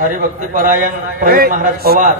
हरिभक्तीपरायण प्रवीण महाराज पवार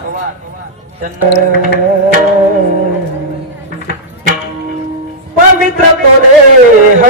पवित्र तो देह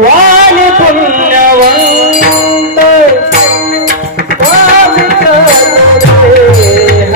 वाणी पुण्यवंत पवित्र तो देह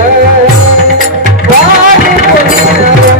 वाणी पुण्यवंत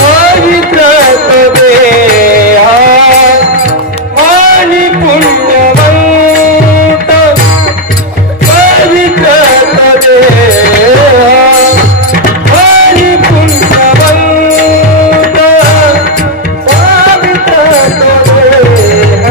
पवित्र तो देह वाणी पुण्यवंत पवित्र तो देह वाणी पुण्यवंत पवित्र तो देह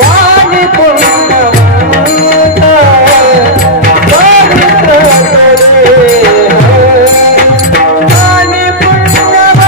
वाणी पुण्यवंत पवित्र तो देह वाणी पुण्यवंत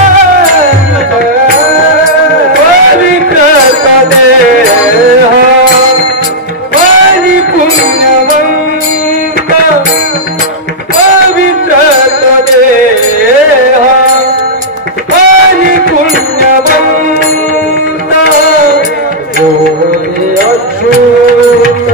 पवित्र तो देह वाणी पुण्यवंत पवित्र तो देह वाणी पुण्यवंत गोरे अच्युत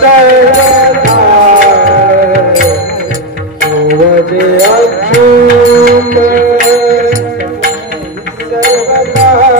सर्वकाळ गोरे अच्युत सर्वकाळ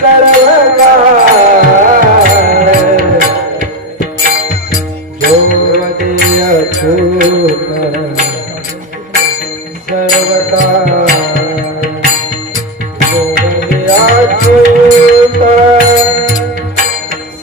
Sarah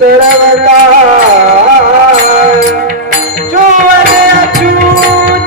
सर्वदा जोवरे अच्युत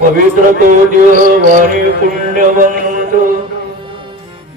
पवित्र तो देवाणी पुण्यवंत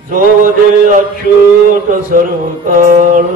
जो दे अच्युत सर्व काळ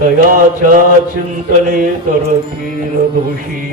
तयाच्या चिंतने तरतील दोषी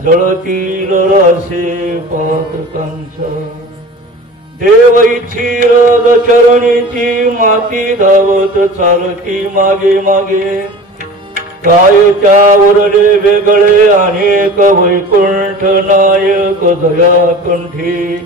जळतील रासे पातकांचा देव इच्छील चरणीची माती धावत चालती मागे मागे कायच्या उरले वेगळे अनेक वैकुंठ नायक दयाकंठी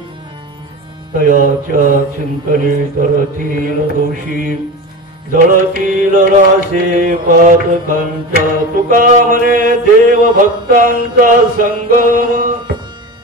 तयाच्या चिंतने तरतील दोषी जळतील रासे पातकांचा तुका म्हणे देव भक्तांचा संगम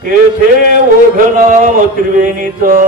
तेथे ओघनाम त्रिवेणीचा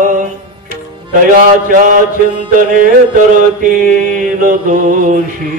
तयाच्या चिंतने तरतील दोषी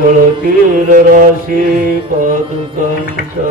जळतील राशी पादकांचा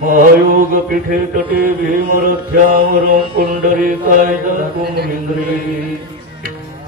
महायोग पिठे तटे भीमरथ्यावर पुंडरी कायदा कुंभेंद्री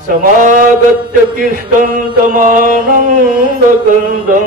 समागत्य तिष्ठन्तमानंद कंदं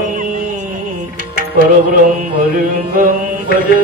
परब्रह्मलिंगं भजे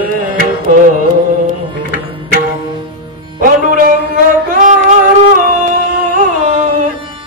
पांडुरंग करू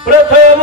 प्रथम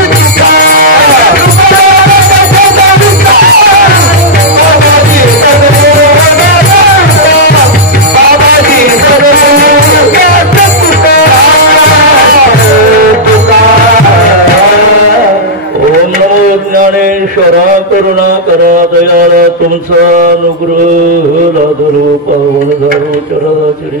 करुणा करा दयाळा तुमचा अनुग्रह लादरो पावन झालो चराचरी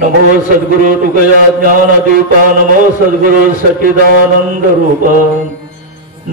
नमो सद्गुरु तुकया ज्ञान दीपा नमो सद्गुरु सच्चिदानंद रूपा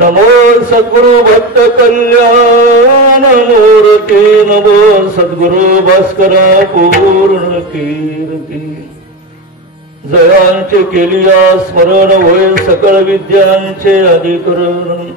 नमो सद्गुरु भक्त कल्याण मूर्ती नमो सद्गुरु भास्करा पूर्ण कीर्ती जयांचे केलिया स्मरण होय सकळ विद्यांचे अधिकरण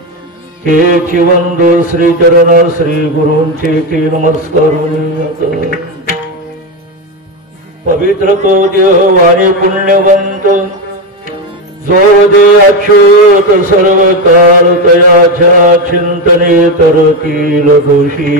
हे चिवंदो श्री चरण श्री गुरूंचे की नमस्कार पवित्र तो देह वाणी पुण्यवंत जो दे अच्युत सर्व काळ तयाच्या चिंतने तरतील दोषी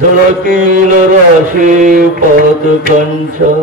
जळतील राशी पादकांच्या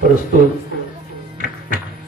प्रस्तुत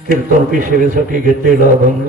कीर्तनपी सेवेसाठी घेतलेला अभंग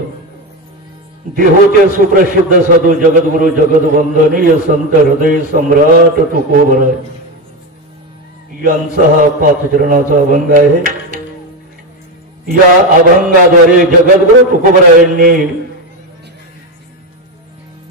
देहोचे सुप्रसिद्ध साधू जगद्गुरु जगदवंदनीय संत हृदय सम्राट तुकोबराय यांचा हा पाचचरणाचा अभंग आहे। या अभंगाद्वारे जगद्गुरु तुकोबरायांनी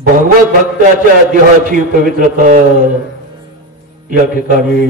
भगवत भक्ताच्या देहाची पवित्रता या ठिकाणी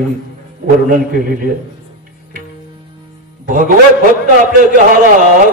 वर्णन केलेली आहे। भगवत भक्त आपल्या देहाला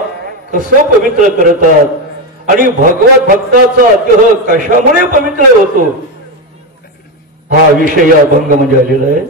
कसं पवित्र करतात आणि भगवत भक्ताचा देह कशामुळे पवित्र होतो हा विषय अभंग मध्ये आलेला आहे।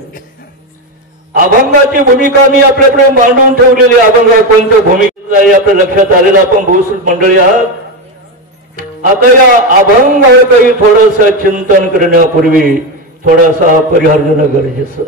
अभंगाची भूमिका मी आपल्याकडे मांडून ठेवलेली अभंग कोणत्या भूमिकेत आहे आपल्या लक्षात आलेलं आपण बहुश्रुत मंडळी आहात। आता या अभंगावर काही थोडंसं चिंतन करण्यापूर्वी थोडासा परिहार देणं गरजेचं।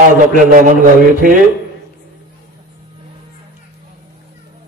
आज आपल्या लामणगाव येथे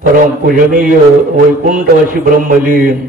परमपूजनीय वैकुंठवासी ब्रह्मलीन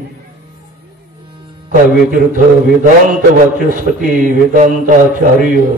काव्यतीर्थ वेदांत वाचस्पती वेदांताचार्य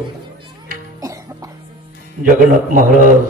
जगन्नाथ महाराज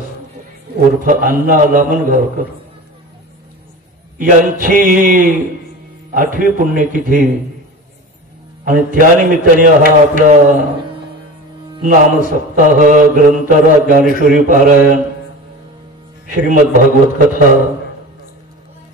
उर्फ अण्णा लामणगावकर यांची 8वी पुण्यतिथी आणि त्यानिमित्ताने हा आपला नाम सप्ताह ग्रंथरा ज्ञानेश्वरी पारायण श्रीमद भागवत कथा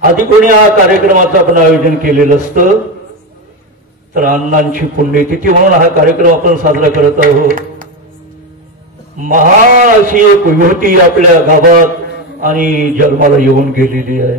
आधी कोणी हा कार्यक्रमाचं आपण आयोजन केलेलं असतं तर अण्णांची पुण्यतिथी म्हणून हा कार्यक्रम आपण साजरा करत आहोत. महान अशी एक युवती आपल्या गावात आणि जन्माला येऊन गेलेली आहे.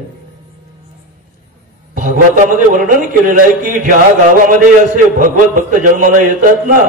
भागवतामध्ये वर्णन केलेलं आहे की ज्या गावामध्ये असे भगवत भक्त जन्माला येतात ना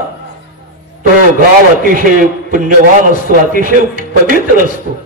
तो गाव अतिशय पुण्यवान असतो, अतिशय पवित्र असतो.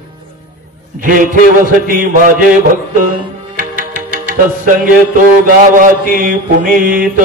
जेथे वसती माझे भक्त तत्संगे तो गावाची पुनीत.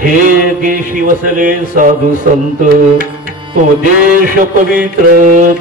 जे देशी वसले साधू संत तो देश पवित्र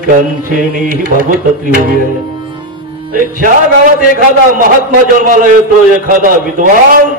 त्यांचे ही भागवतातली उभी आहे. ज्या गावात एखादा महात्मा जन्माला येतो, एखादा विद्वान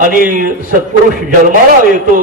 आणि सत्पुरुष जन्माला येतो,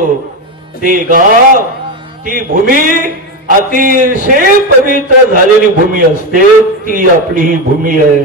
ते गाव ती भूमी अतिशय पवित्र झालेली भूमी असते. ती आपली ही भूमी आहे.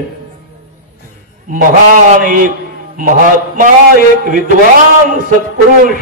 महान एक महात्मा, एक विद्वान सत्पुरुष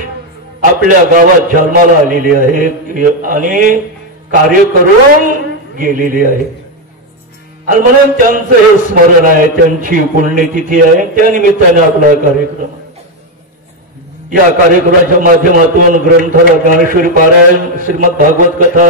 आपल्या गावात जन्माला आलेले आहेत आणि कार्य करून गेलेले आहेत. आणि म्हणून त्यांचं हे स्मरण आहे, त्यांची पुण्यतिथी आहे. त्या निमित्ताने आपला कार्यक्रम, या कार्यक्रमाच्या माध्यमातून ग्रंथाला ज्ञानेश्वरी पारायण, श्रीमद भागवत कथा,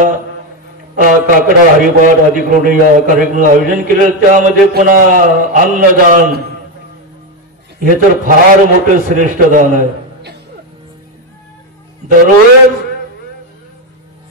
काकडा हरिपाठ आदी करून या कार्यक्रमाचं आयोजन केलं. त्यामध्ये पुन्हा अन्नदान हे तर फार मोठं श्रेष्ठ दान आहे. दररोज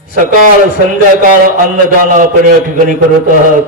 सकाळ संध्याकाळ अन्नदान आपण या ठिकाणी करत आहात.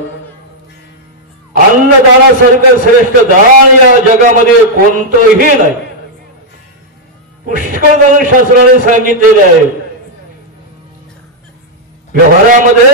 अन्नदानासारखं श्रेष्ठ दान या जगामध्ये कोणतंही नाही. पुष्कळ शास्त्राने सांगितलेले आहे. व्यवहारामध्ये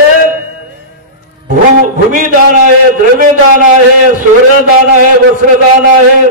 भूमिदान आहे, द्रव्यदान आहे, सूर्यदान आहे, वस्त्रदान आहे,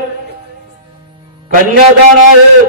कन्यादान आहे,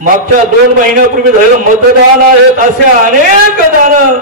मागच्या 2 महिन्यापूर्वी झालेलं मतदान आहेत. असे अनेक दान,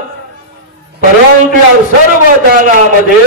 परंतु या सर्व दानामध्ये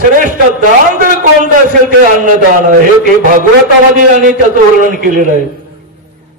श्रेष्ठ दान जर कोणतं असेल ते अन्नदान आहे. ते भागवतामध्ये आणि त्याचं वर्णन केलेलं आहे.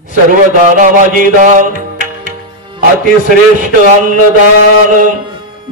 सर्व दाना माझी दान अतिश्रेष्ठ अन्नदान,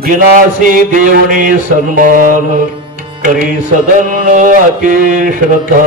जिनासी देवणी सन्मान करी सदन अति श्रद्धा.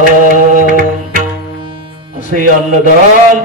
असे अन्नदान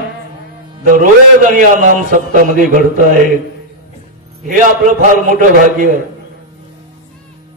दररोज आणि या नाम सप्ताहामध्ये घडत आहे. हे आपलं फार मोठं भाग्य आहे.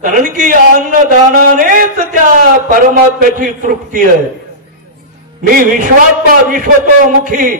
कारण की या अन्नदानानेच त्या परमात्म्याची तृप्ती आहे. मी विश्वात्मा विश्वतोमुखी,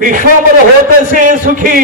विश्वपर होत असे सुखी,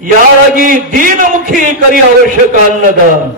या रागी दीनमुखी करी आवश्यक अन्नदान.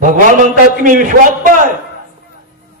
भगवान म्हणतात की मी विश्वात्मा आहे.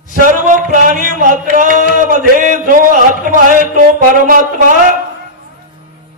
सर्व प्राणी मात्रामध्ये जो आत्मा आहे तो परमात्मा,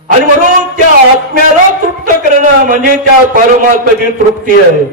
आणि म्हणून त्या आत्म्याला तृप्त करणं म्हणजे त्या परमात्म्याची तृप्ती आहे.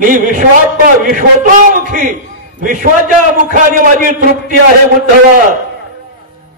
मी विश्वात्मा विश्वतोमुखी, विश्वाच्या मुखाने माझी तृप्ती आहे बुद्धवा.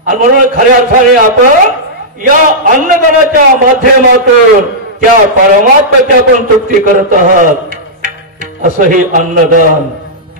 आणि म्हणून खऱ्या अर्थाने आपण या अन्नदानाच्या माध्यमातून त्या परमात्म्याची आपण तृप्ती करत आहात. असं हे अन्नदान,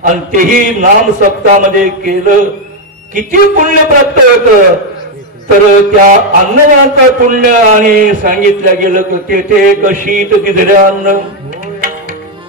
आणि तेही नाम सप्ताहामध्ये केलं. किती पुण्य प्राप्त होतं तर त्या अन्नदानाचं पुण्य. आणि सांगितलं गेलं की तेथे कशीत दिधले अन्न,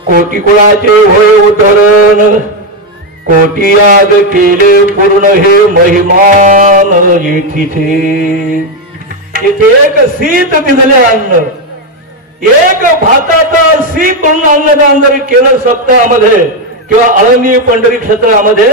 कोटी कुळाचे होय उतरण, कोटी याग केले पूर्ण हे महिमान येथिथे. तिथे एक शीत दिधले अन्न, एक भाताचं शीत म्हणून अन्नदान जर केलं सप्ताहामध्ये किंवा आळंदी पंढरी क्षेत्रामध्ये,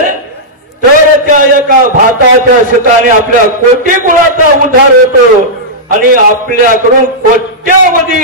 तर त्या एका भाताच्या शीताने आपल्या कोटी कुळाचा उद्धार होतो आणि आपल्याकडून कोट्यावधी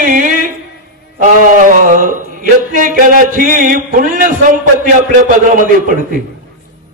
यज्ञ केल्याची पुण्य संपत्ती आपल्या पदरामध्ये पडते.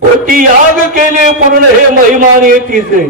कोटी याग केले पूर्ण हे महिमान येतीचे.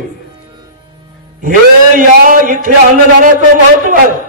हे या इथल्या अन्नदानाचं महत्व आहे.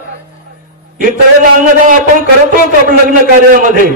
इतर अन्नदान आपण करतोच आपल्या लग्न कार्यामध्ये,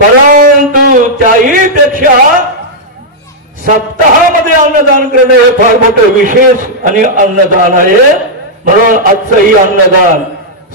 परंतु त्याही पेक्षा सप्ताहामध्ये अन्नदान करणं हे फार मोठं विशेष आणि अन्नदान आहे. म्हणून आजचंही अन्नदान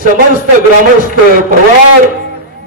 समस्त ग्रामस्थ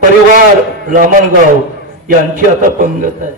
परिवार लामणगाव यांची आता पंगत आहे.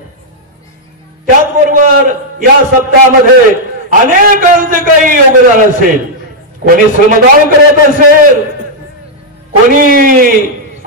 त्याचबरोबर या सप्ताहामध्ये अनेकांचं काही योगदान असेल. कोणी श्रमदान करत असेल, कोणी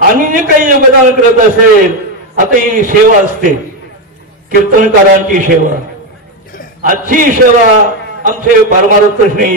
आणि जे काही योगदान करत असेल, आता ही सेवा असते कीर्तनकारांची सेवा, आजची सेवा आमचे परमार्थ श्री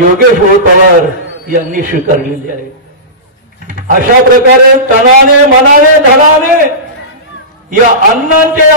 योगेश पवार यांनी स्वीकारलेली आहे. अशा प्रकारे तनाने मनाने धनाने या अण्णांच्या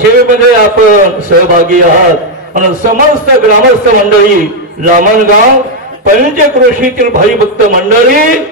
सेवेमध्ये आपण सहभागी आहात. म्हणून समस्त ग्रामस्थ मंडळी, लामणगाव पंचक्रोशीतील भाईभक्त मंडळी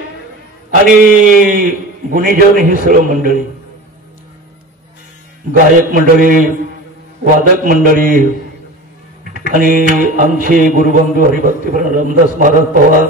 आणि गुणीजन ही सर्व मंडळी, गायक मंडळी, वादक मंडळी आणि आमचे गुरुबंधू हरिभक्तीपरायण रामदास महाराज पवार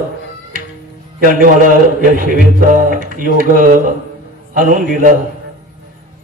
यांनी मला या सेवेचा योग आणून दिला.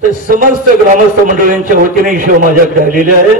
तर समस्त ग्रामस्थ मंडळींच्या वतीने सेवा माझ्याकडे आलेली आहे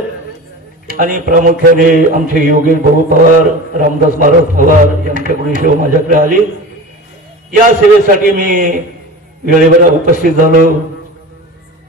आणि प्रामुख्याने आमचे योगेश भाऊ पवार, रामदास महाराज पवार यांच्याकडून सेवा माझ्याकडे आली. या सेवेसाठी मी वेळेवर उपस्थित झालो.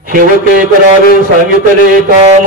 सेवके करावे सांगितले काम,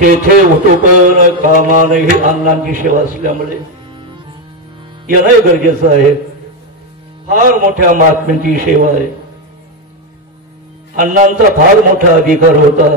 तेथे होतो पण कामान. ही अण्णांची सेवा असल्यामुळे येणं गरजेचं आहे. फार मोठ्या महात्म्यांची सेवा आहे. अण्णांचा फार मोठा अधिकार होता.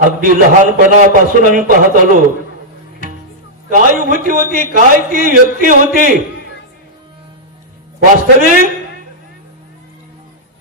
अगदी लहानपणापासून आम्ही पाहत आलो काय युवती होती, काय ती व्यक्ती होती. वास्तविक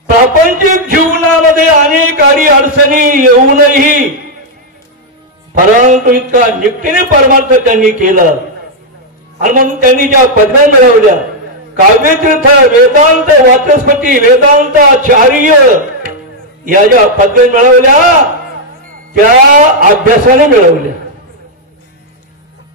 प्रापंचिक जीवनामध्ये अनेक अडचणी येऊनही परंतु इतका निष्ठेने परमार्थ त्यांनी केला आणि म्हणून त्यांनी ज्या पदव्या मिळवल्या, काव्यतीर्थ, वेदांत वाचस्पती, वेदांताचार्य या ज्या पदव्या मिळवल्या त्या अभ्यासाने मिळवल्या.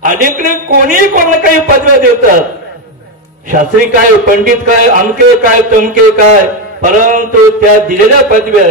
अनेकडे कोणी कोणाला काही पदव्या देतात, शास्त्री काय, पंडित काय, अमके काय, तमके काय, परंतु त्या दिलेल्या पदव्या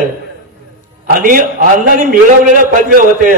आणि अण्णांनी मिळवलेल्या पदव्या होत्या.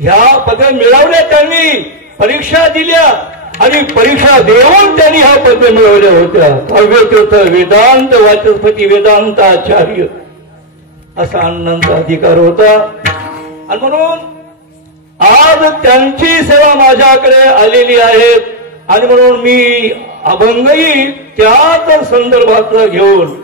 ह्या पदव्या मिळवल्या, त्यांनी परीक्षा दिल्या आणि परीक्षा देऊन त्यांनी ह्या पदव्या मिळवल्या होत्या. काव्यतीर्थ, वेदांत वाचस्पती, वेदांताचार्य असा अण्णांचा अधिकार होता. आणि म्हणून आज त्यांची सेवा माझ्याकडे आलेली आहे आणि म्हणून मी अभंगही त्याच संदर्भातला घेऊन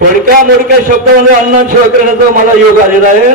थोडक्या मोडक्या शब्दामध्ये अण्णांची सेवा करण्याचा मला योग आलेला आहे.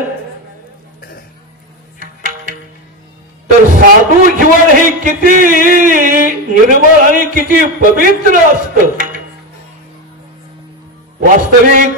तर साधू जीवन हे किती निर्मळ आणि किती पवित्र असतं. वास्तविक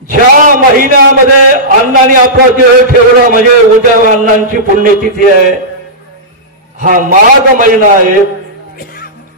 ज्या महिन्यामध्ये अण्णांनी आपला देह ठेवला म्हणजे उद्या अण्णांची पुण्यतिथी आहे. हा माघ महिना आहे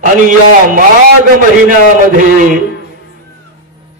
आणि या माघ महिन्यामध्ये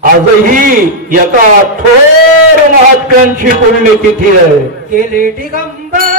आजही एका थोर महात्म्यांची पुण्यतिथी आहे. केले दिगंबर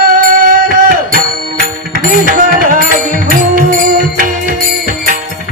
ईश्वर विभूती,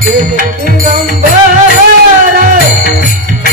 केले दिगंबर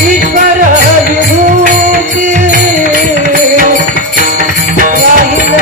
ईश्वर विभूती, राहिल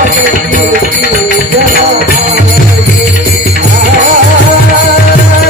कीर्ती जगामागे,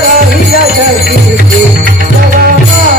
राहिल कीर्ती जगामागे.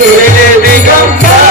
केले दिगंबर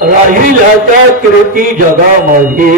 राहिल्याच्या कीर्ती जगामध्ये.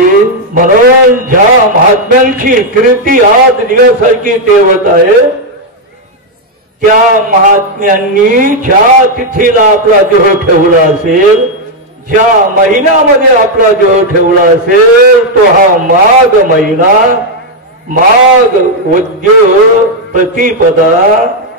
म्हणून ज्या महात्म्यांची कीर्ती आज दिव्यासारखी तेवत आहे त्या महात्म्यांनी ज्या तिथीला आपला देह ठेवला असेल, ज्या महिन्यामध्ये आपला देह ठेवला असेल तो हा माघ महिना, माघ वद्य प्रतिपदा.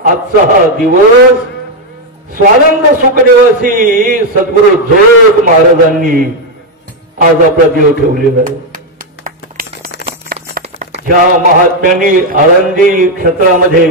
आजचा हा दिवस स्वानंद सुखनिवासी सद्गुरु जोग महाराजांनी आज आपला देव ठेवलेला आहे. ज्या महात्म्यांनी आळंदी क्षेत्रामध्ये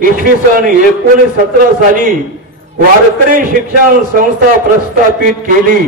इसवी सन 1917 साली वारकरी शिक्षण संस्था प्रस्थापित केली.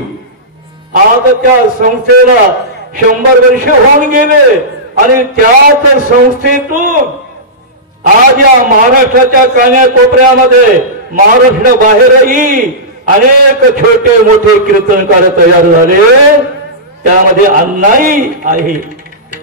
आज त्या संस्थेला 100 वर्ष होऊन गेले आणि त्याच संस्थेतून आज या महाराष्ट्राच्या कान्याकोपऱ्यामध्ये, महाराष्ट्र बाहेरही अनेक छोटे मोठे कीर्तनकार तयार झाले, त्यामध्ये अण्णाई आहे.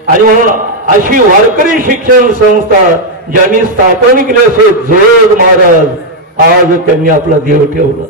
आणि म्हणून अशी वारकरी शिक्षण संस्था ज्यांनी स्थापन केली असे जोग महाराज, आज त्यांनी आपला देव ठेवला.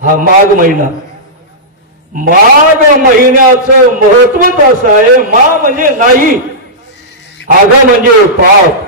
हा माघ महिना, माघ महिन्याचं महत्वच असं आहे. मा म्हणजे नाही, आघ म्हणजे पाप.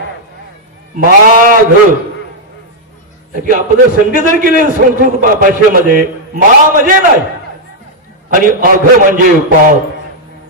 माघ त्याची आपण संधी जर केली संस्कृत भाषेमध्ये, मा म्हणजे नाही आणि अघ म्हणजे पाप.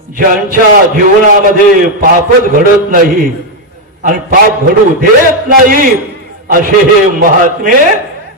ज्यांच्या जीवनामध्ये पापच घडत नाही आणि पाप घडू देत नाही, असे हे महात्मे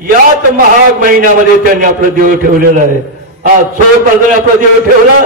याच माघ महिन्यामध्ये त्यांनी आपलं देव ठेवलेलं आहे. आज चोरपाजाने आपला देव ठेवला,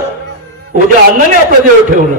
उद्या अण्णाने आपला देव ठेवला.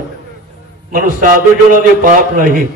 म्हणून साधू जीवनामध्ये पाप नाही,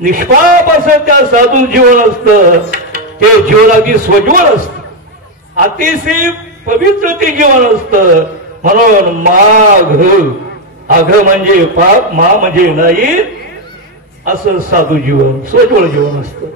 निष्पाप असं त्या साधू जीवन असतं. ते जीवनाची स्वज्वल असतं, अतिशय पवित्र ते जीवन असतं. म्हणून माघ, आघ म्हणजे पाप, मा म्हणजे नाही, असं साधू जीवन स्वज्वल जीवन असतं.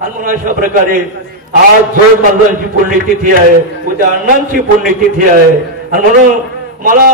आणि म्हणून अशा प्रकारे आज जोग महाराजांची पुण्यतिथी आहे, उद्या अण्णांची पुण्यतिथी आहे. आणि म्हणून मला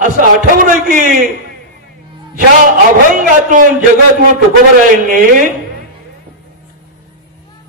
असं आठवलं की ज्या अभंगातून जगद्गुरु तुकोबारायांनी,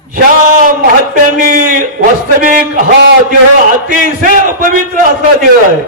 ज्या महात्म्यांनी वास्तविक हा देह अतिशय अपवित्र असा देह आहे,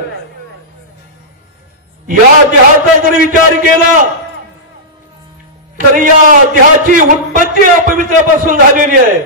या देहाचा जर विचार केला तर या देहाची उत्पत्ती अपवित्रापासून झालेली आहे.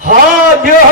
हा देह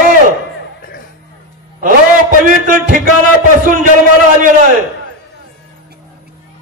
अपवित्र ठिकाणापासून जन्माला आलेला आहे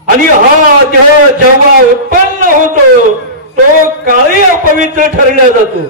आणि हा देह जेव्हा उत्पन्न होतो तो काळी अपवित्र ठरला जातो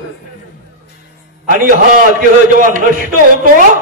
आणि हा देह जेव्हा नष्ट होतो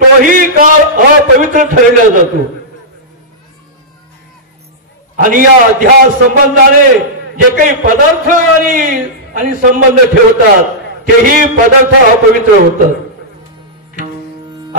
तोही काळ अपवित्र ठरला जातो. आणि या देहा संबंधाने जे काही पदार्थ आणि संबंध ठेवतात तेही पदार्थ अपवित्र होतात.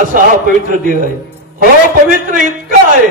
असा हा पवित्र देह आहे. हा पवित्र इतका आहे.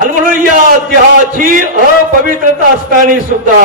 आणि म्हणून या देहाची अपवित्रता असताना सुद्धा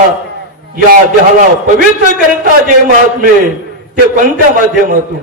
या देहाला पवित्र करता जे महात्मे, ते कोणत्या माध्यमातून?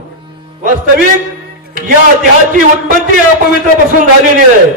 वास्तविक या देहाची उत्पत्ती अपवित्रापासून झालेली आहे.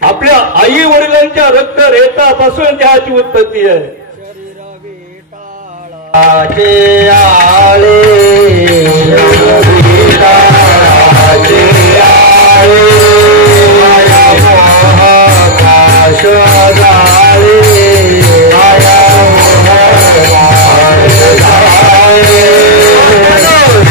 आपल्या आई वडिलांच्या रक्त रेतापासून देहाची उत्पत्ती आहे.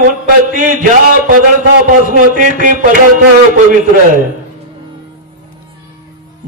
उत्पत्ती ज्या पदार्थापासून होती ती पदार्थ पवित्र आहे.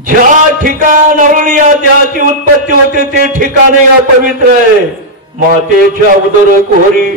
ज्या ठिकाणावरून या देहाची उत्पत्ती होते ते ठिकाणे अपवित्र आहे. मातेच्या उदर कोहरी,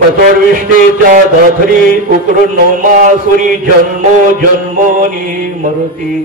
पतोडविष्टेच्या धाथरी, उकरून नवमासुरी जन्मो जन्मोनी मरती.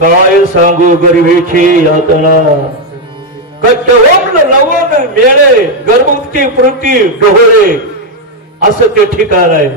काय सांगू गरिबीची यातना, कच्चवर्ण लवण मेळे, गर्भवती पृथ्वी डोहळे, असं ते ठिकाण आहे.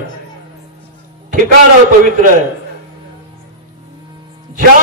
ठिकाण पवित्र आहे. ज्या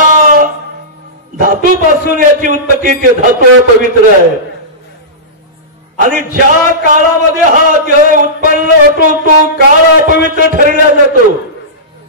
धातूपासून याची उत्पत्ती ते धातू पवित्र आहे. आणि ज्या काळामध्ये हा देह उत्पन्न होतो तो काळ अपवित्र ठरला जातो.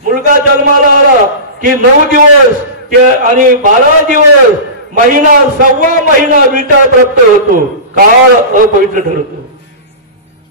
मुलगा जन्माला आला की 9 दिवस आणि 12 दिवस, महिना, 1.25 महिना विटा प्राप्त होतो, काळ अपवित्र ठरतो.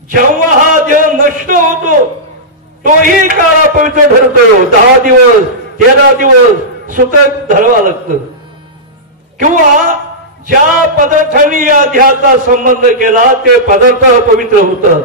जेव्हा हा देह नष्ट होतो तोही काळ अपवित्र ठरतो. 10 दिवस 13 दिवस सुतक धरावा लागतं. किंवा ज्या पदार्थांनी या देहाचा संबंध केला ते पदार्थ अपवित्र होतात.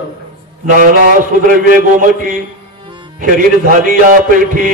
नाना सुद्रव्ये गोमटी, शरीर झाली या पैठी,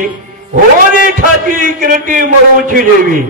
होली खाती किरटी मरूची देवी,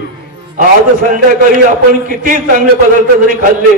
आज संध्याकाळी आपण किती चांगले पदार्थ जरी खाल्ले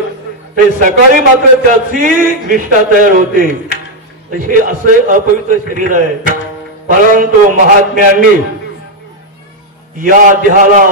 तरी सकाळी मात्र त्याची विष्ठा तयार होते. हे असे अपवित्र शरीर आहे. परंतु महात्म्यांनी या देहाला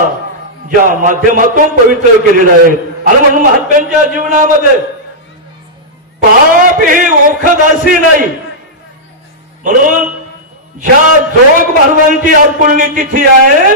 ज्या माध्यमातून पवित्र केलेलं आहे आणि म्हणून महात्म्यांच्या जीवनामध्ये पाप ही ओखदासी नाही. म्हणून ज्या जोग महाराजांची आज पुण्यतिथी आहे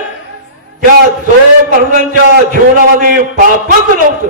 त्या जोग महाराजांच्या जीवनामध्ये पापच नव्हतं.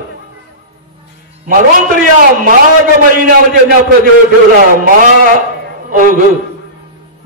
म्हणून तर या माघ महिन्यामध्ये ज्यांनी आपला देव ठेवला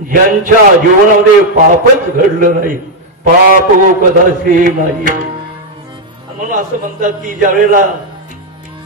ज्यांच्या जीवनामध्ये पापच घडलं नाही, पाप ओखदासी नाही. म्हणून असं म्हणतात की ज्या वेळेला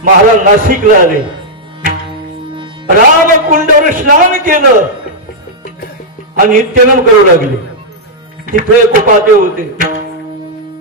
महाराज नाशिकला आले, रामकुंडावर स्नान केलं आणि नित्यनेम करू लागले. तिथे एक उपाध्ये होते.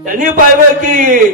त्यांनी पाहिलं की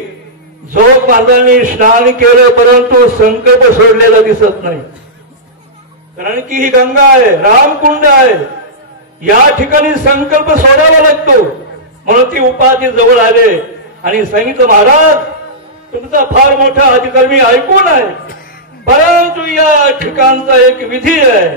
जोग महाराजांनी स्नान केलं परंतु संकल्प सोडलेला दिसत नाही. कारण की ही गंगा आहे, रामकुंड आहे, या ठिकाणी संकल्प सोडावा लागतो. म्हणून ती उपाधी जवळ आले आणि सांगितलं, महाराज तुमचा फार मोठा अधिकार मी ऐकून आहे, परंतु या ठिकाणचा एक विधी आहे,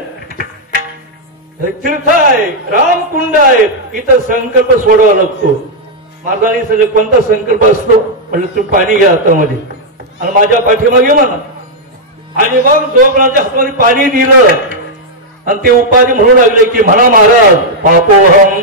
तीर्थ आहे, रामकुंड आहे, इथं संकल्प सोडावा लागतो. महाराजांनी सगळे कोणता संकल्प असतो म्हणजे तू पाणी घ्या हातामध्ये आणि माझ्या पाठीमागे म्हणा. आणि मग जोगणाच्या हातामध्ये पाणी दिलं आणि ते उपाधी म्हणू लागले की म्हणा महाराज, पापोहम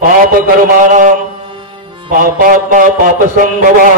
पाप कर्मानाम पापात्मा पापसंभवा.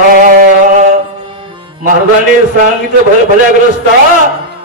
महाराजांनी सांगितलं भल्याग्रस्ता,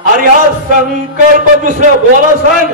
अरे हा संकल्प दुसरा बोला सांग,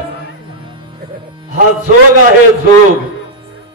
हा जोग आहे जोग.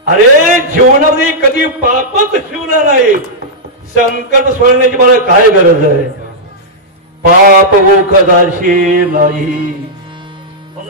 अरे जीवनामध्ये कधी पापच शिवलं नाही, संकल्प सोडण्याची मला काय गरज आहे, पाप ओखदाशी नाही.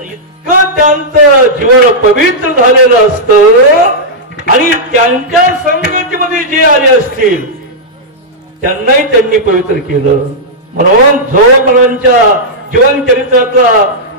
इतकं त्यांचं जीवन पवित्र झालेलं असतं आणि त्यांच्या संगतीमध्ये जे आले असतील त्यांनाही त्यांनी पवित्र केलं. म्हणून जोग महाराजांच्या जीवनचरित्रातला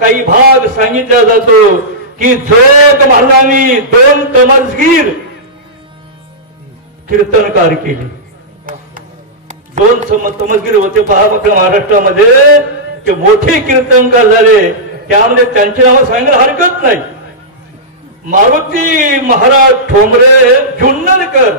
काही भाग सांगितला जातो की जोग महाराजांनी 2 तमसगीर कीर्तनकार केले. 2 तमसगीर होते पहा आपल्या महाराष्ट्रामध्ये, ते मोठे कीर्तनकार झाले. त्यामध्ये त्यांची नावं सांगायला हरकत नाही. मारुती महाराज ठोंबरे जुन्नरकर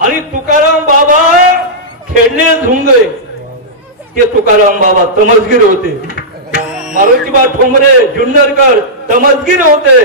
आणि तुकाराम बाबा खेडले झुंगे, ते तुकाराम बाबा तमसगीर होते. मारुतीबा ठोंबरे जुन्नरकर तमसगीर होते,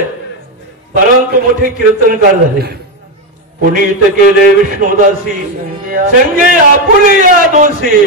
परंतु मोठे कीर्तनकार झाले. पुनीत केले विष्णुदासी संगे आपुले या दोषी.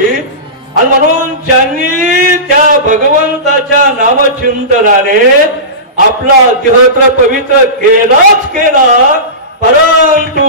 आणि म्हणून ज्यांनी त्या भगवंताच्या नामचिंतनाने आपला देह पवित्र केलाच केला, परंतु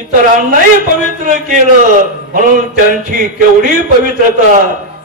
इतरांनाही पवित्र केलं. म्हणून त्यांची केवढी पवित्रता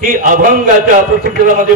ही अभंगाच्या प्रसंगामध्ये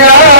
Yeah.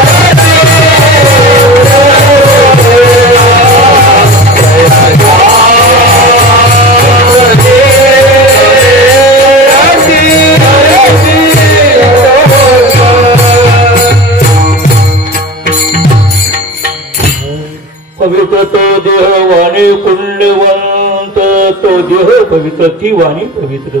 पवित्र तो देह वाणी पुण्यवंत, तो देह पवित्र, ती वाणी पवित्र.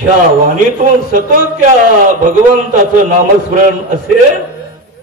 ज्या वाणीतून सतत त्या भगवंताचं नामस्मरण असेल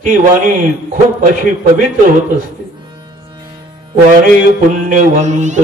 ती वाणी खूप अशी पवित्र होत असते. वाणी पुण्यवंत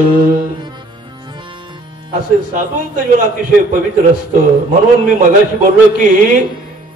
असे साधूंचं जीवन अतिशय पवित्र असतं. म्हणून मी मगाशी बोललो की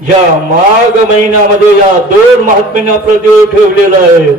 ज्या माघ महिन्यामध्ये या 2 महात्म्यांनी आपला देव ठेवलेला आहे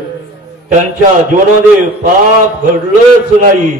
त्यांच्या जीवनामध्ये पाप घडलंच नाही.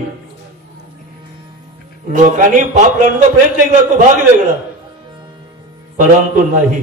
लोकांनी पाप लावण्याचा प्रयत्न केला तो भाग वेगळा, परंतु नाही.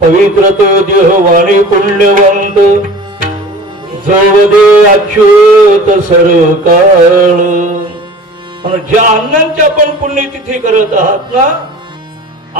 पवित्र तो देह वाणी पुण्यवंत, जवदे अच्युत सर्व काळ. म्हणून ज्या अण्णांची आपण पुण्यतिथी करत आहात ना,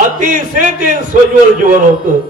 अतिशय ते स्वज्वल जीवन होतं.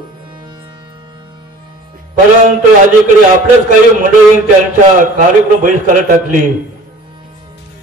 परंतु अलीकडे आपल्याच काही मंडळींनी त्यांच्या कार्यक्रम बहिष्कार टाकली,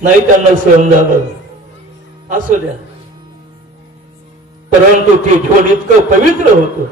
नाही त्यांना सहन झालं. असू द्या, परंतु ते जीवन इतकं पवित्र होतं.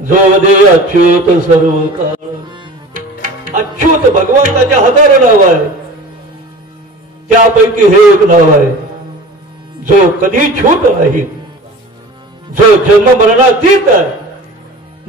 जो दे अच्युत सर्व काळ. अच्युत भगवंताचे हजारो नाव आहे, त्यापैकी हे एक नाव आहे जो कधी छूट नाही, जो जन्म मरणातीत आहे.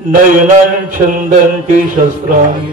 नयनं छंदन्ति शस्त्राणि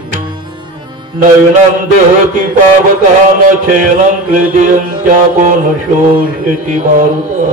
नयनं दोहति पावकान चयनं क्लेदयन्त्यापो न शोषयति मारुतः.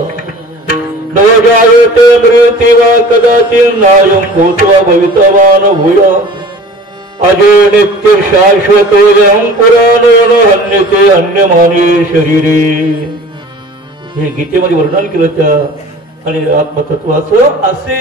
न जायते मृत्युवा कदाचित् नायं भूत्वा भवितवान् भूयः. अजो नित्य शाश्वतोऽयं पुराणो न हन्यते अन्यमाने शरीरे. हे गीतेमध्ये वर्णन केलं त्या आणि आत्मतत्वाचं. असे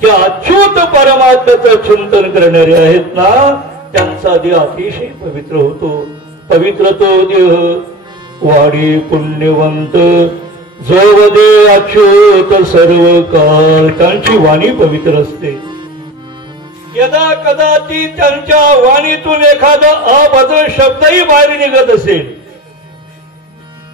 जे अच्युत परमात्म्याचं चिंतन करणारे आहेत ना, त्यांचा देह अतिशय पवित्र होतो. पवित्र तो देह वाणी पुण्यवंत, जो दे अच्युत सर्व काळ. त्यांची वाणी पवित्र असते. यदा कदाचित त्यांच्या वाणीतून एखादा अभद्र शब्दही बाहेर निघत असेल,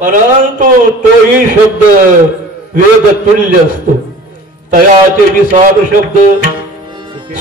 परंतु तोही शब्द वेद तुल्य असतो. तयाचे विसाद शब्द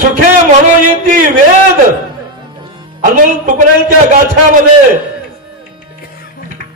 सुखे म्हणून येती वेद. अनंत तुकड्यांच्या गाथ्यामध्ये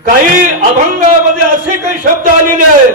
काही अभंगामध्ये असे काही शब्द आलेले आहेत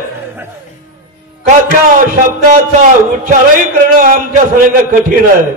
का त्या शब्दाचा उच्चारही करणं आमच्या सगळ्यांना कठीण आहे.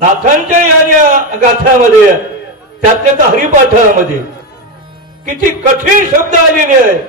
नाथांच्या या गाथ्यामध्ये त्यातल्या तर हरिपाठामध्ये किती कठीण शब्द आलेले आहेत,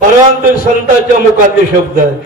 परंतु संतांच्या मुखातले शब्द आहे.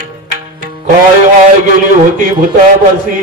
काय वाय गेली होती भूतापासी,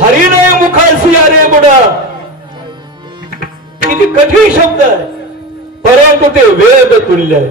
हरी नाही मुखासी अरे बुडा. किती कठीण शब्द आहे, परंतु ते वेद तुल्य आहे.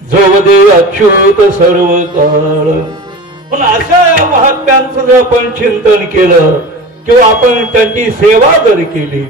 जो दे अच्युत सर्व काळ. पण अशा या महात्म्यांचं जर आपण चिंतन केलं किंवा आपण त्यांची सेवा जर केली.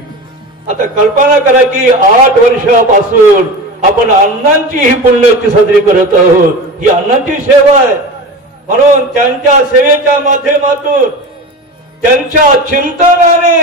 आता कल्पना करा की 8 वर्षापासून आपण अण्णांची ही पुण्यतिथी साजरी करत आहोत. ही अण्णांची सेवा आहे. म्हणून त्यांच्या सेवेच्या माध्यमातून त्यांच्या चिंतनाने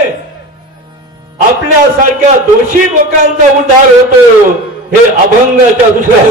आपल्यासारख्या दोषी लोकांचा उद्धार होतो. हे अभंगाच्या दुसऱ्या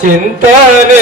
चिंतने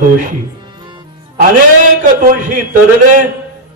दोषी अनेक दोषी तरले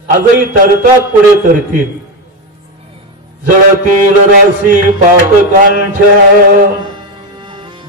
आजही तरतात, पुढे तरतील. जळतील राशी पातकांच्या.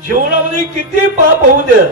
जीवनामध्ये किती पाप होऊ द्या,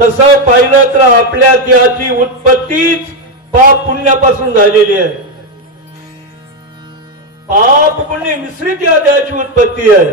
तसं पाहिलं तर आपल्या देहाची उत्पत्तीच पाप पुण्यापासून झालेली आहे. पाप पुण्य मिश्रित या देहाची उत्पत्ती आहे.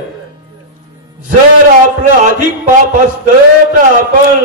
जर आपलं अधिक पाप असतं तर आपण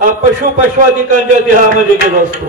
पशुपश्वादिकांच्या देहामध्ये गेलो असतो.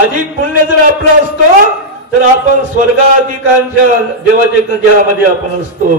अधिक पुण्य जर आपलं असतो तर आपण स्वर्गाधिकांच्या देवाच्या देहामध्ये आपण असतो.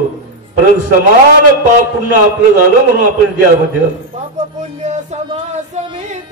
परंतु समान पाप पुण्य आपलं झालं म्हणून आपण देहामध्ये आलो. पाप पुण्य समासमित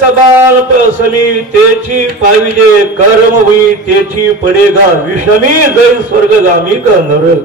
सबाल प्रसमी तेची पाविले कर्म होई तेची पडेगा विषमी जैन स्वर्गगामी का नरक.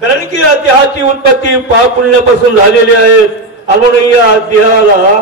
कारण की या देहाची उत्पत्ती पाप पुण्यापासून झालेली आहे. म्हणून या देहाला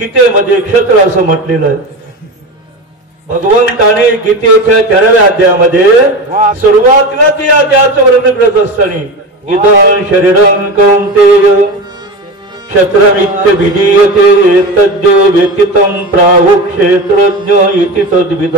गीतेमध्ये क्षत्र असं म्हटलेलं आहे. भगवंताने गीतेच्या 4व्या अध्यायामध्ये सुरुवातीला ते या देहाचं वर्णन करत असताना इदं शरीरं कौन्तेय क्षत्रमित्य विधीयते तद्यो व्यतीतं प्राहुः क्षेत्रज्ञ इति तद्विद.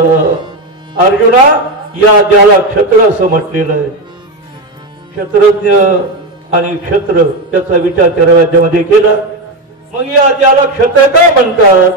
अर्जुना या देहाला क्षत्र असं म्हटलेलं आहे. क्षत्रज्ञ आणि क्षत्र त्याचा विचार 4व्या अध्यायामध्ये केला. मग या देहाला क्षत्र का म्हणतात?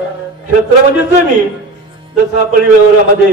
क्षत्र म्हणजे जमीन. जसं आपण व्यवहारामध्ये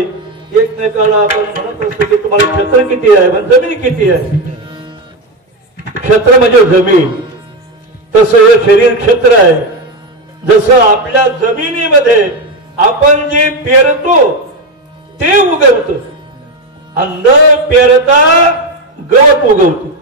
एकमेकाला आपण म्हणत असतो की तुम्हाला क्षेत्र किती आहे म्हणजे जमीन किती आहे. क्षेत्र म्हणजे जमीन. तसं हे शरीर क्षेत्र आहे. जसं आपल्या जमिनीमध्ये आपण जे पेरतो ते उगवत आणि न पेरता गवत उगवतो.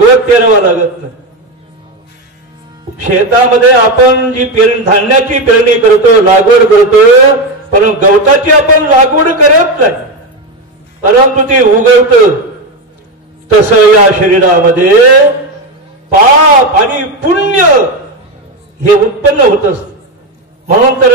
गवत पेरावं लागत नाही. शेतामध्ये आपण जी धान्याची पेरणी करतो लागवड करतो परंतु गवताची आपण लागवड करत नाही परंतु ती उगवत. तसं या शरीरामध्ये पाप आणि पुण्य हे उत्पन्न होत असत. म्हणून तर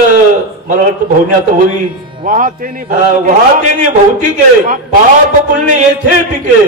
मला वाटतं भावनी आता होई वाहतेनी भौतिके पाप पुण्य येथे पिके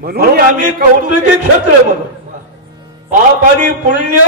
म्हणून आम्ही कौतुकी क्षत्र म्हणून. पाप आणि पुण्य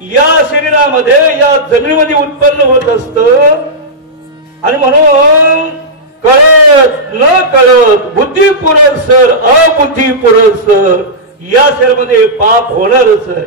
या शरीरामध्ये या जमिनीमध्ये उत्पन्न होत असत. आणि म्हणून कळत न कळत बुद्धी पुरस्सर अबुद्धी पुरस्सर या शरीरामध्ये पाप होणारच आहे.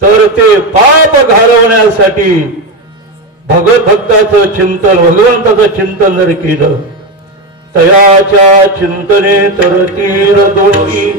तर ते पाप घालवण्यासाठी भगवद्भक्ताचं चिंतन भगवंताचं चिंतन जर केलं तयाच्या चिंतने तरतील दोषी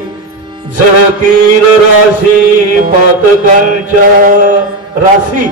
जळतील राशी पातकांच्या राशी.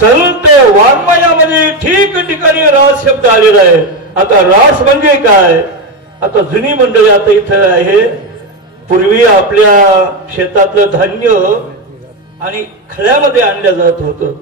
संत वाङ्मयामध्ये ठिकठिकाणी रास शब्द आलेला आहे. आता रास म्हणजे काय? आता जुनी मंडळी आता इथं आहे. पूर्वी आपल्या शेतातलं धान्य आणि खळ्यामध्ये आणलं जात होतं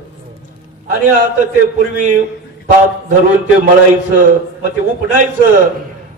आणि आता ते पूर्वी पाक धरून ते मळायचं मग ते उपडायचं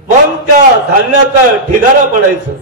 मग त्या धान्याचा ढिगारा पडायचं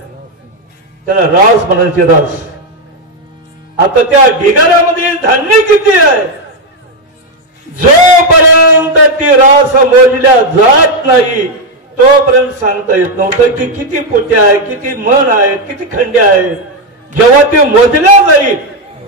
त्याला रास म्हणायचे. रास. आता त्या ढिगाऱ्यामध्ये धान्य किती आहे जोपर्यंत ती रास मोजल्या जात नाही तोपर्यंत सांगता येत नव्हतं की किती पोते आहेत किती मन आहेत किती खंड्या आहेत. जेव्हा ते मोजल्या जाईल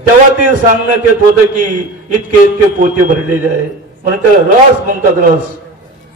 तेव्हा ते सांगण्यात येत होतं की इतके इतके पोते भरलेले आहेत म्हणून त्याला रास म्हणतात. रास.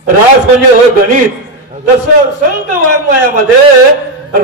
रास म्हणजे अगणित. तसं संत वाङ्मयामध्ये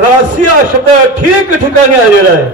रासी हा शब्द ठिकठिकाणी आलेला आहे.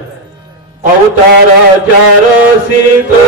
अवताराच्या रसी तो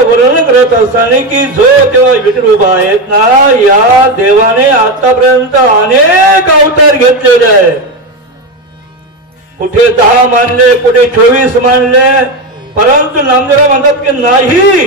वर्णन करत असताना की जो तेव्हा विठ्ठल उभा आहेत ना या देवाने आतापर्यंत अनेक अवतार घेतलेले आहे. कुठे 10 मानले कुठे 24 मानले परंतु नामदेवराव म्हणतात की नाही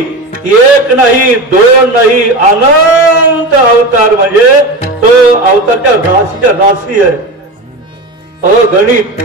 1 नाही 2 नाही अनंत अवतार म्हणजे तो अवतारच्या राशीच्या राशी आहे अगणित.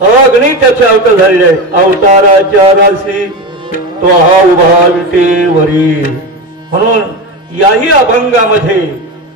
अग्नी त्याचे अवतार झालेले आहे. अवताराच्या राशी तो हा उभा विटेवरी. म्हणून याही अभंगामध्ये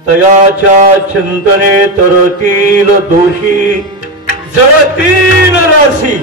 तयाच्या चिंतने तरतील दोषी जळतील राशी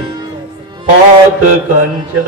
पातकांच्या.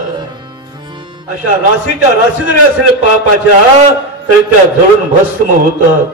अशा राशी जरी असेल पापाच्या तरी त्या जळून भस्म होतात.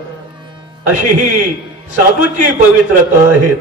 अशी ही साधूची पवित्रता आहे.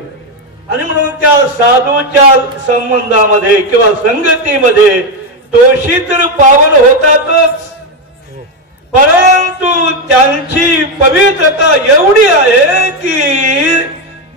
आणि म्हणून त्या साधूच्या संबंधामध्ये किंवा संगतीमध्ये दोषी तर पावन होतातच, परंतु त्यांची पवित्रता एवढी आहे की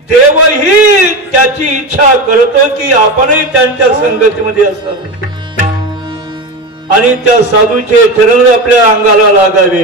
देवही त्याची इच्छा करतो की आपणही त्यांच्या संगतीमध्ये असावं आणि त्या साधूचे चरण आपल्या अंगाला लागावे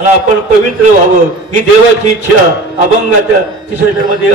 आणि आपण पवित्र व्हावं ही देवाची इच्छा अभंगाच्या तिसऱ्या मध्ये.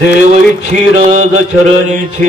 देव इच्छी रज चरणीची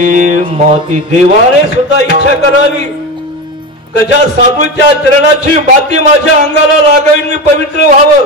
माती. देवाने सुद्धा इच्छा करावी कशा साधूच्या चरणाची माती माझ्या अंगाला लागावी, मी पवित्र व्हावं.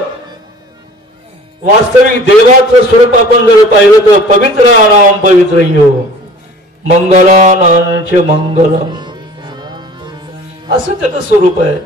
वास्तविक देवाचं स्वरूप आपण जर पाहिलं तर पवित्र नाम पवित्र यो मंगलानांच मंगलम असं त्याचं स्वरूप आहे.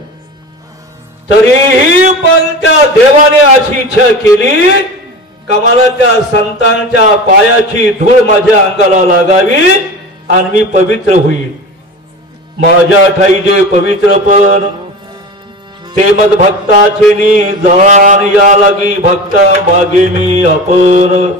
तरीही पण त्या देवाने अशी इच्छा केली कमालाच्या संतांच्या पायाची धूळ माझ्या अंगाला लागावी आणि मी पवित्र होईल. माझ्या ठाई जे पवित्र पण ते मद भक्ताचे निजान या लागी भक्ता मागे मी आपण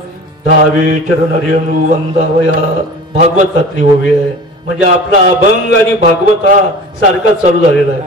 धावे चरण रेणू वंदावया. भागवतातली ओवी आहे. म्हणजे आपला अभंग आणि भागवत हा सारखा चालू झालेला आहे.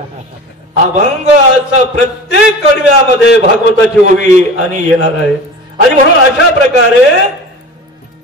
अभंगाचा प्रत्येक कडव्यामध्ये भागवताची ओवी आणि येणार आहे. आणि म्हणून अशा प्रकारे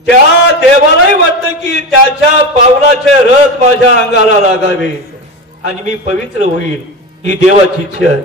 त्या देवालाही वाटतं की त्याच्या पावलाचे रस माझ्या अंगाला लागावे आणि मी पवित्र होईल. ही देवाची इच्छा आहे.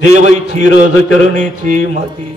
देवाची रज चरणीची माती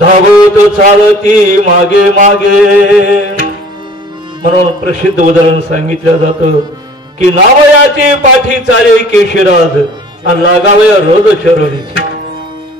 धावत चालती मागे मागे. म्हणून प्रसिद्ध उदाहरण सांगितलं जातं की नावयाची पाठी चाले केशराज आणि लागावया रज चरणीची.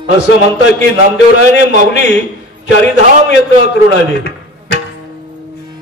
असं म्हणतात की नामदेवरायाने माऊली चारिधाम यात्रा करून आली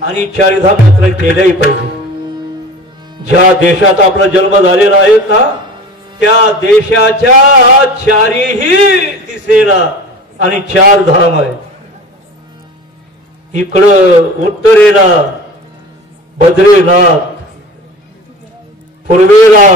आणि चारिधाम यात्रा केल्याही पाहिजे. ज्या देशात आपला जन्म झालेला आहे ना त्या देशाच्या चारीही दिशेला आणि चार धाम आहे. इकडं उत्तरेला बद्रीनाथ, पूर्वेला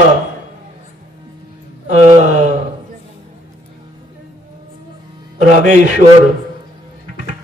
रामेश्वर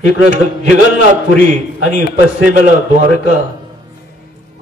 इकडं जगन्नाथपुरी आणि पश्चिमेला द्वारका,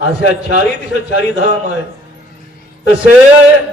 अशा चारी दिशा चारी धाम आहे. तसे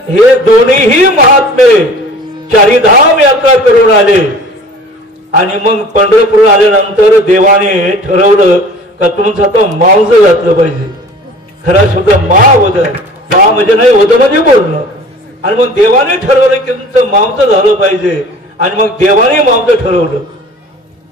हे दोन्हीही महात्मे चारी धाम यात्रा करून आले. आणि मग पंढरपूर आल्यानंतर देवाने ठरवलं का तुमचं आता मांस घातलं पाहिजे. खरा शब्द वध आहे. म्हणजे नाही, वध म्हणजे बोलणं. आणि मग देवाने ठरवलं की तुमचं मांस झालं पाहिजे. आणि मग देवाने मांस ठरवलं.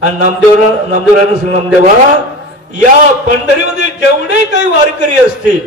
आणि नामदेवानं सांगितलं, नामदेवा या पंढरीमध्ये जेवढे काही वारकरी असतील,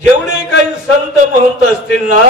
जेवढे काही संत महंत असतील ना,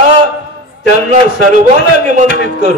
त्यांना सर्वांना निमंत्रित कर.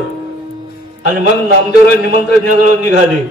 आणि मग नामदेवराव निमंत्रण निघाले.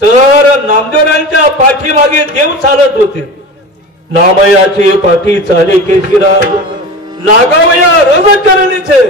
तर नामदेवरांच्या पाठीमागे देव चालत होते. नामयाचे पाठी चाले केशिराज, लागावया रजचरणीचे.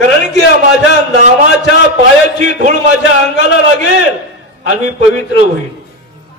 कारण की माझ्या नामाच्या पायाची धूळ माझ्या अंगाला लागेल आणि पवित्र होईल.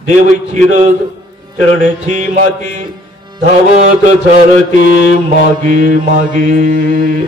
देवची रज चरणाची माती, धावत चालती मागे मागे.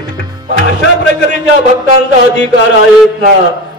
अशा प्रकारे ज्या भक्तांचा अधिकार आहेत ना,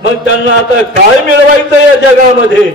मग त्यांना आता काय मिळवायचं या जगामध्ये.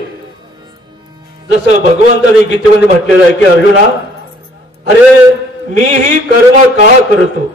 जसं भगवंताने गीतेमध्ये म्हटलेलं आहे की अर्जुना, अरे मी ही कर्म का करतो.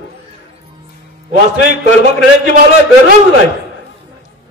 वास्तविक कर्म करण्याची मला गरज नाही.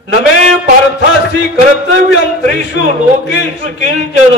नमे पार्थासी कर्तव्यम त्रिषु लोकेषु किंचन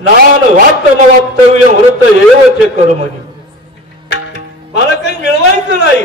नानवाप्तमवाप्तव्यम वृत्त एवच कर्मणी. मला काही मिळवायचं नाही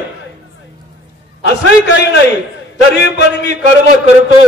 असंही काही नाही, तरी पण मी कर्म करतो.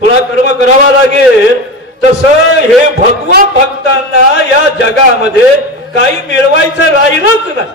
तुला कर्म करावा लागेल. तसं हे भगवत भक्तांना या जगामध्ये काही मिळवायचं राहिलंच नाही.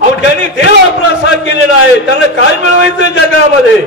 अहो, ज्यांनी देव आपला केलेला आहे त्यांना काय मिळवायचं जगामध्ये.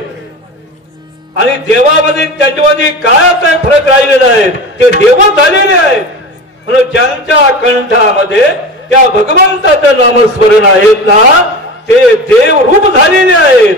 आणि देवामध्ये त्यांच्यामध्ये काय आता फरक राहिलेला आहे. ते देव झालेले आहेत. म्हणून ज्यांच्या कंठामध्ये त्या भगवंताचं नामस्मरण आहेत ना, ते देव रूप झालेले आहेत.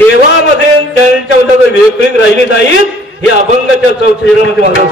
देवामध्ये त्यांच्यामध्ये वेगळी राहिली नाहीत. हे अभंगाच्या चौथीमध्ये माझा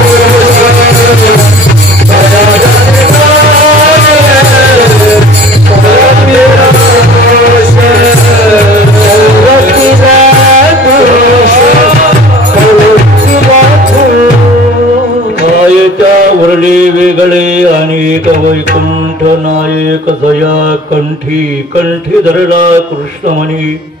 वैकुंठ नायक दया कंठी कंठी धरला कृष्णमणी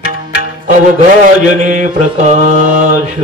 अवघाजने प्रकाश.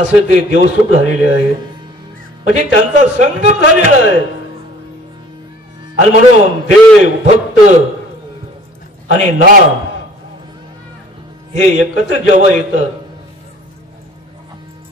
असे ते देवसूप झालेले आहेत. म्हणजे त्यांचा संगम झालेला आहे. आणि म्हणून देव भक्त आणि नाम हे एकत्र जेव्हा येतात,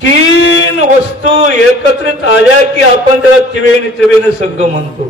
तीन वस्तू एकत्रित आल्या की आपण त्याला त्रिवेणी संगम म्हणतो.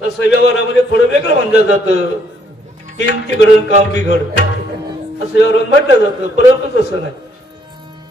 तसं व्यवहारामध्ये थोडं वेगळं म्हणलं जातं. तीन घडण काम बिघड असं व्यवहार म्हटलं जातं, परंतु तसं नाही.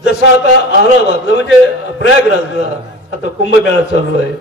जसं आता अहलाबादला म्हणजे प्रयागराजला आता कुंभमेळा चालू आहे.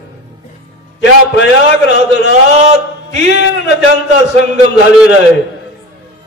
त्या प्रयागराजला तीन नद्यांचा संगम झालेला आहे.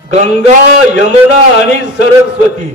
गंगा, यमुना आणि सरस्वती.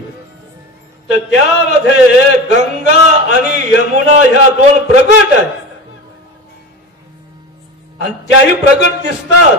तर त्यामध्ये गंगा आणि यमुना ह्या दोन प्रगट आहेत आणि त्याही प्रगट दिसतात,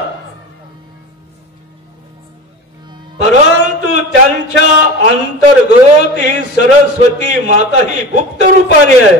परंतु त्यांच्या अंतर्गत ही सरस्वती माता ही गुप्त रूपाने आहे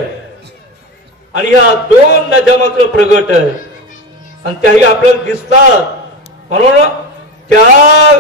आणि या दोन नद्या मात्र प्रगट आहे आणि त्याही आपल्याला दिसतात. म्हणून त्या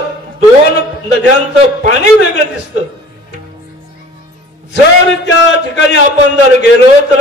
दोन नद्यांचं पाणी वेगळं दिसतं. जर त्या ठिकाणी आपण जर गेलो तर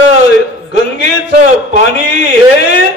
गंगेचं पाणी हे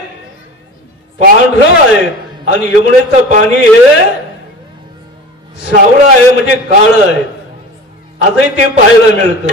पांढरं आहे आणि यमुनेचं पाणी हे सावळं आहे, म्हणजे काळं आहे. आजही ते पाहायला मिळतं.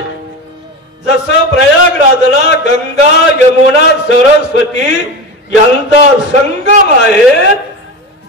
जसं प्रयागराजला गंगा यमुना सरस्वती यांचा संगम आहे,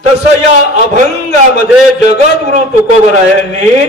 तसं या अभंगामध्ये जगद्गुरु तुकोबरायांनी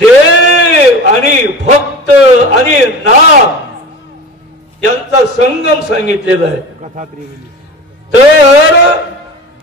देव आणि भक्त आणि नाम यांचा संगम सांगितलेला आहे. तर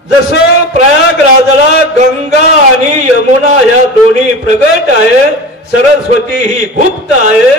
जसं प्रयागराजला गंगा आणि यमुना ह्या दोन्ही प्रगट आहे, सरस्वती ही गुप्त आहे,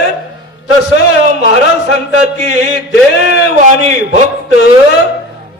तसं महाराज सांगतात की देव आणि भक्त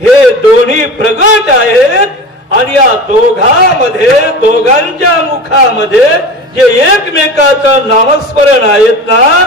हे दोन्ही प्रगट आहेत आणि या दोघांमध्ये दोघांच्या मुखामध्ये जे एकमेकाचं नामस्मरण आहेत ना,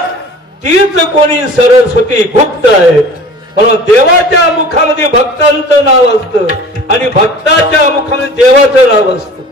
तीच कोणी सरस्वती गुप्त आहेत. म्हणून देवाच्या मुखामध्ये भक्तांचं नाव असतं आणि भक्ताच्या मुखामध्ये देवाचं नाव असतं.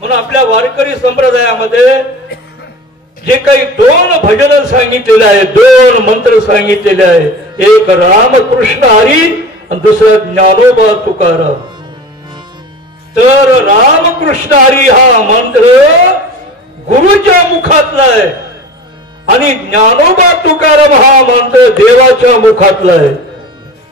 म्हणून आपल्या वारकरी संप्रदायामध्ये जे काही दोन भजन सांगितलेले आहे, दोन मंत्र सांगितलेले आहे, एक रामकृष्ण हरी आणि दुसरा ज्ञानोबा तुकाराम. तर रामकृष्ण हरी हा मंत्र गुरुच्या मुखातला आहे आणि ज्ञानोबा तुकाराम हा मंत्र देवाच्या मुखातला आहे.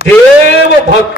देव भक्त